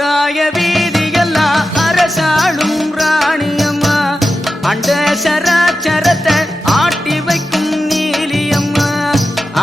ஆகாய வீதியெல்லாம் அரசாளும் ராணியம்மா அண்ட சராச்சரத்தை ஆட்டி வைக்கும் நீலியம்மா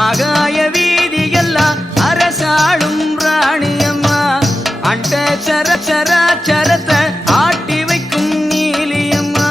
ஆகாய வீதியெல்லாம் அரசாளும் ராணியம்மா அண்ட சராச்சரத்தை ஆட்டி வைக்கும் நீலியம்மா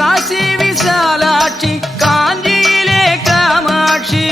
காசி விசாலாட்சி காஞ்சியிலே காமாட்சி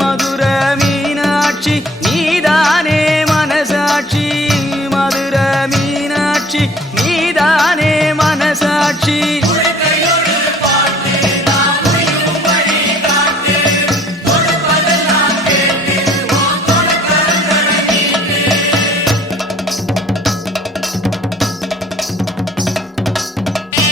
மதுர மீனாட்சி நீதானே மனசாட்சி மதுர மீனாட்சி நீதானே மனசாட்சி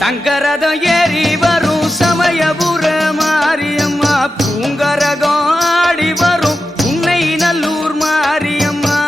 தங்கரதம் ஏறி வரும் சமயபுர மாரியம்மா பூங்கரகம் ஆடி வரும் உன்னை நல்லூர் மாரியம்மா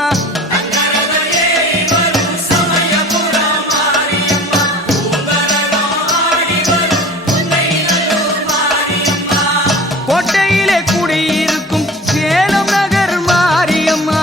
கோட்டையிலே குடியிருக்கும் சேலம் நகர் மாரியம்மா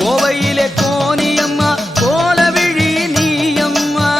கோவையிலே கோனியம்மா கோலவிழி நீயம்மா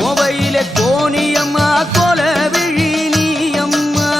கோவையிலே கோனியம்மா கோலவிழி நீயம்மா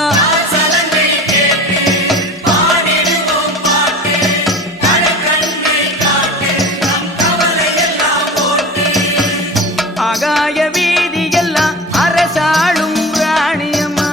ஆகாய வீதியெல்லாம் அரசாளும் ராணியம்மா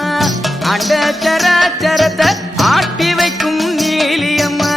அண்ட சராச்சரத்தை ஆட்டி வைக்கும் நீலியம்மா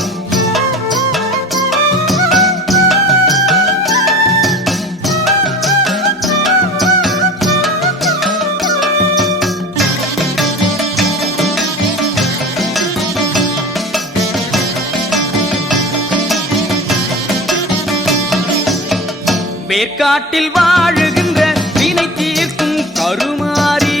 வேர்க்காட்டில் வாழுகின்ற வினை தீர்க்கும் கருமாரி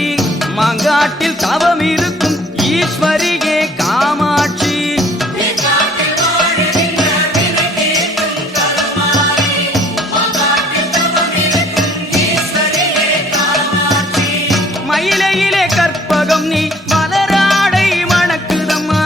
மாங்காட்டில் தவம் இருக்கும் ஈஸ்வரியே காமாட்சி மயிலையிலே கற்பகம் நீ மலராடை மணக்குதம்மா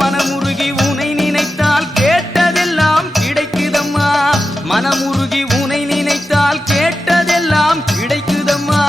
மனமுருகி உனை நினைத்தால் கேட்டதெல்லாம் கிடைக்குதம்மா மனமுருகி உனை நினைத்தால் கேட்டதெல்லாம் கிடைக்குதம்மா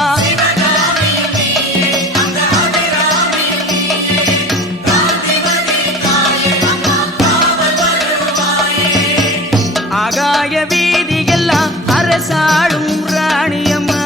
ஆகாய வீதியெல்லாம் அரசாளும் ராணியம்மா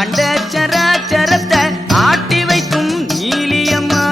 அண்ட சராச்சரத்தை ஆட்டி வைக்கும் நீலியம்மா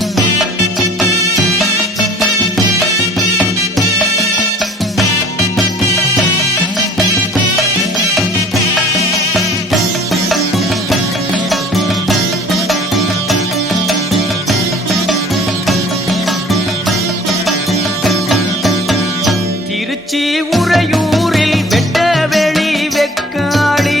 திருச்சி உறையூரில் வெட்டவெளி வெக்காளி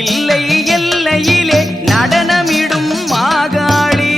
இல்லை எல்லையிலே நடனமிடும் மாகாளி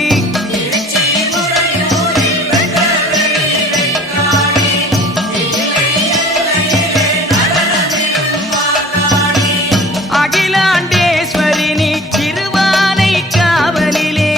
அகிலாண்டேஸ்வரி நீ திருவானை காவலிலே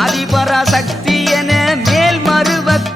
ஆதிபராசக்தி என மேல்மருவத்தூரினிலே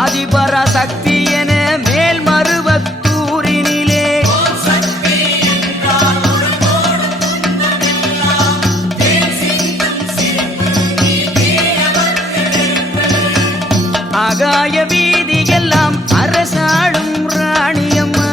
ஆதிபராசக்தி என மேல்மருவத்தூரினிலே ஆகாய வீதியெல்லாம் அரசாளும் ராணியம்மா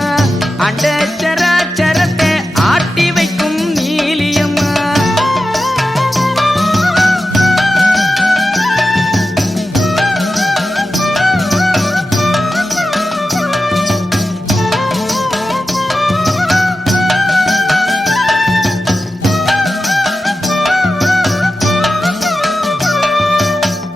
அண்ட சராச்சரத்தை ஆட்டி வைக்கும் நீலியம்மா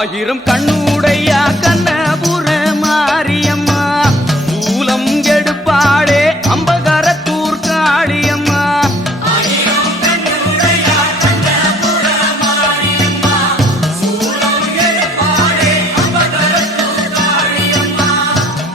ஆயிரம் கண்ணுடையா கண்ணபுர மாரியம்மா சூலம் எடுப்பாளே அம்பகரத்தூர் காளியம்மா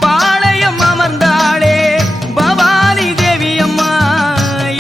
பாளையம் அமர்ந்தாளே பவானி தேவியம்மா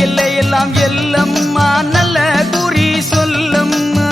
எல்லையெல்லாம் எல்லம்மா நல்ல குறி சொல்லம்மா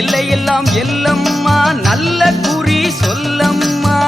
எல்லையெல்லாம் எல்லம்மா நல்ல குறி சொல்லம்மா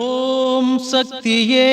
ஓம் சக்தியே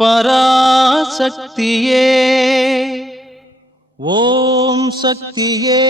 பராசக்தியே ஓம் சக்தியே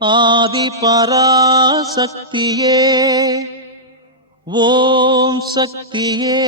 ஆதி பராசக்தியே ஓம் சக்தியே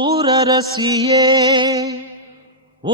மறுவூரரசியே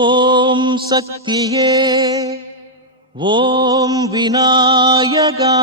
ஓம் சக்தியே ஓம் விநாயகா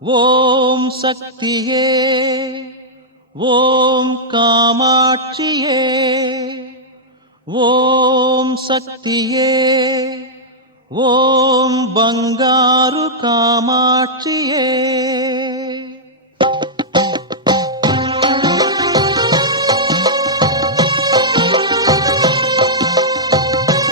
ஓம் சக்தியே ஓம் காமாட்சியே ஓம் சக்தியே ஓம் பங்காரு காமாட்சியே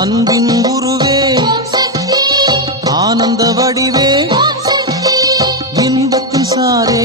அன்பின் குருவே ஆனந்த வடிவே இன்பத்தின் சாரே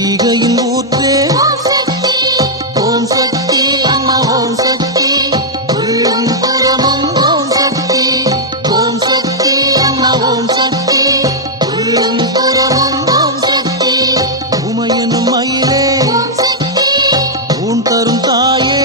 ஈகையின் ஊற்றே ஓம் சக்தி அம்மா ஓம் சக்தி உள்ளும் புறமும் ஓம் சக்தி ஓம் சக்தி அம்மா ஓம் சக்தி உள்ளும் புறமும் ஓம் சக்தி உமையனும் மயிலே ஊன் தரும் தாயே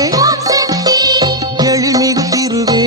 எழில்மிகு திருவே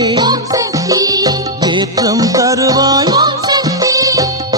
ஏற்றம் தருவாய்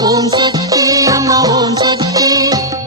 ஓம் சக்தி அம்மா ஓம் சக்தி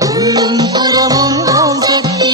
உள்ளும் புறமும் ஓம் சக்தி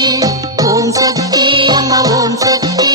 ஓம் சக்தி அம்மா ஓம் சக்தி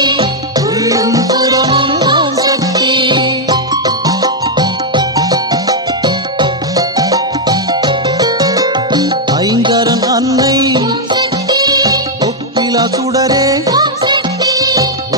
உள்ளும் புறமும் ஓம் சக்தி ஐங்கரன் அன்னை ஒப்பிலா சுடரே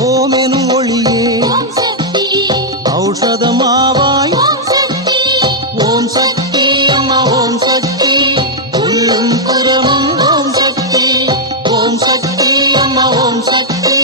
ஓமெனும் ஒளியே ஔஷதமாவாய் ஓம் சக்தி அம்மா ஓம் சக்தி உள்ளும் புறமும் ஓம் சக்தி ஓம் சக்தி அம்மா ஓம் சக்தி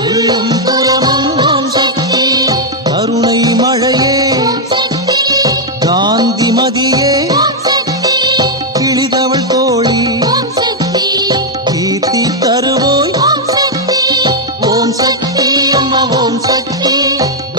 உள்ளும் புறமும் ஓம் சக்தி கருணை மழையே காந்தி மதியே கிளிதவள் தோழி கீர்த்தி தருவோய் ஓம் சக்தி அம்மா ஓம் சக்தி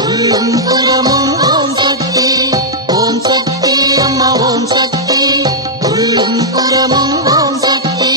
உள்ளும் புறமும் ஓம் சக்தி ஓம் சக்தி அம்மா ஓம் சக்தி உள்ளும் புறமும் ஓம் சக்தி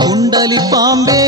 குண்டலி பாம்பே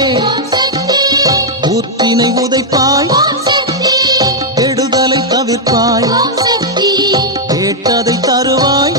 ஊற்றினை உதைப்பாய் கெடுதலை தவிர்ப்பாய் கேட்டதை தருவாய்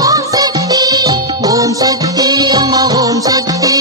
ஓம் சக்தி அம்மா ஓம் சக்தி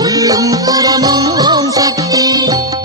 உள்ளும் புறமும் ஓம் சக்தி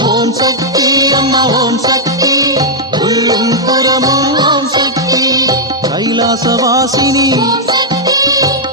ஓம் சக்தி அம்மா ஓம் சக்தி உள்ளும் புறமும் ஓம் சக்தி கைலாசவாசினி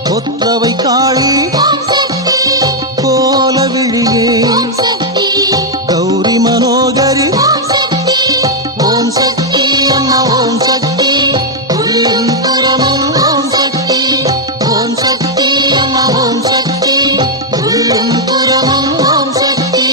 கொற்றவை காளி கோல விழியே கௌரி மனோகரி ஓம் சக்தி அம்மா ஓம் சக்தி உள்ளும் புறமும் ஓம் சக்தி ஓம் சக்தி அம்மா ஓம் சக்தி உள்ளும் புறமும் ஓம் சக்தி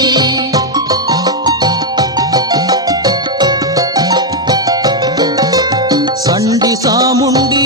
சண்டி சாமுண்டி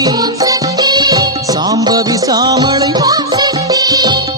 சாம்பவி சாமளை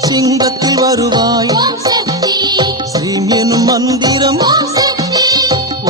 சிங்கத்தில் வருவாய் ஸ்ரீம் எனும் மந்திரம்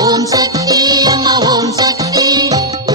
ஓம் சக்தி அம்மா ஓம் சக்தி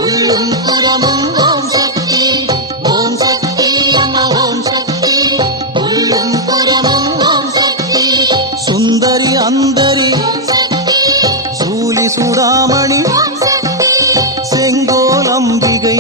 உள்ளும் சூடாமணி செங்கோல் அம்பிகை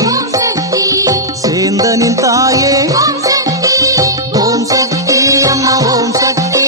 சேந்தனின் தாயே ஓம் சக்தி அம்மா ஓம் சக்தி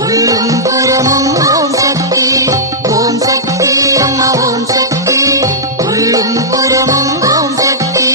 உள்ளும் புறமும் ஓம் சக்தி ஓம் சக்தி அம்மா ஓம் சக்தி உள்ளும் புறமும் ஓம் சக்தி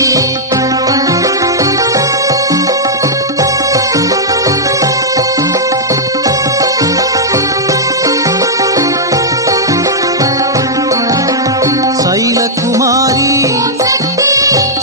சைலகுமாரி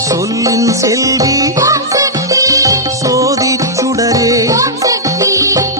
சொல்லின் செல்வி சோதி சுடரே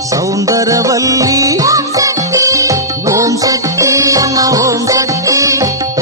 சௌந்தரவல்லி ஓம் சக்தி அம்மா ஓம் சக்தி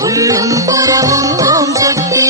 உள்ளும் புறமும் ஓம் சக்தி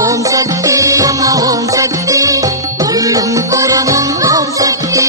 ஓம் சக்தி அம்மா ஓம் சக்தி உள்ளும் புறமும் ஓம் சக்தி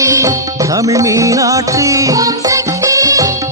தமிழ் மீனாட்சி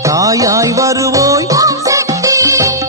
தாயாய் வருவோய்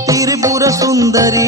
திரிபுர சுந்தரி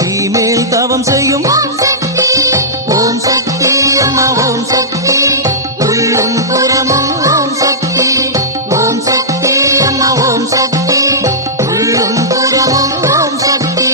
தீமேல் தவம் செய்யும் ஓம் சக்தி அம்மா ஓம் சக்தி உள்ளும் புறமும் ஓம் சக்தி ஓம் சக்தி அம்மா ஓம் சக்தி உள்ளும் புறமும் ஓம் சக்தி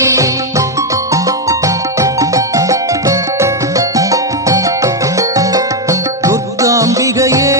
துர்காம்பிகையே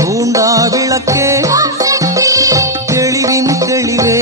தூண்டா விளக்கே தெளிவின் தெளிவே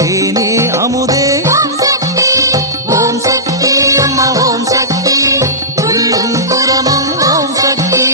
தேனே அமுதே ஓம் சக்தி அம்மா ஓம் சக்தி உள்ளும் புறமும் ஓம் சக்தி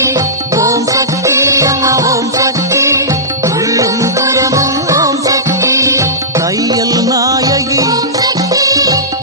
ஓம் சக்தி அம்மா ஓம் சக்தி உள்ளும் புறமும் ஓம் சக்தி தையல் நாயகி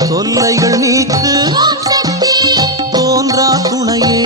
தொல்லைகள் நீக்கு தோன்றா துணையே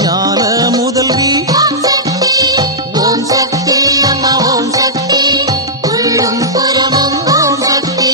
ஞான முதல்வி ஓம் சக்தி அம்மா ஓம் சக்தி உள்ளும் புறமும் ஓம் சக்தி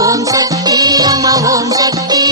ஓம் சக்தி அம்மா ஓம் சக்தி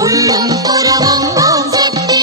உள்ளும் புறமும் ஓம் சக்தி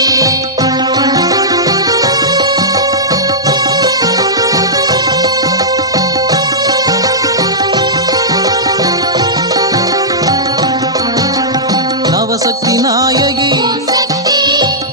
நவசக்தி நாயகி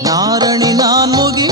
நாரணி நான்முகி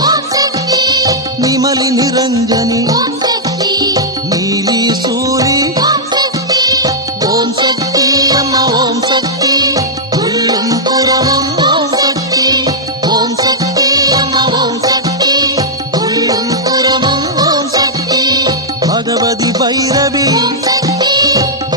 நிமலி நிரஞ்சனி நீலி சூரி ஓம் சக்தி அம்மா ஓம் சக்தி உள்ளும் புறமும் ஓம் சக்தி ஓம் சக்தி அம்மா ஓம் சக்தி உள்ளும் புறமும் ஓம் சக்தி பகவதி பைரவி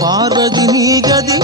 பார்வதி நீகதி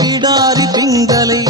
பிடாரி பிங்களை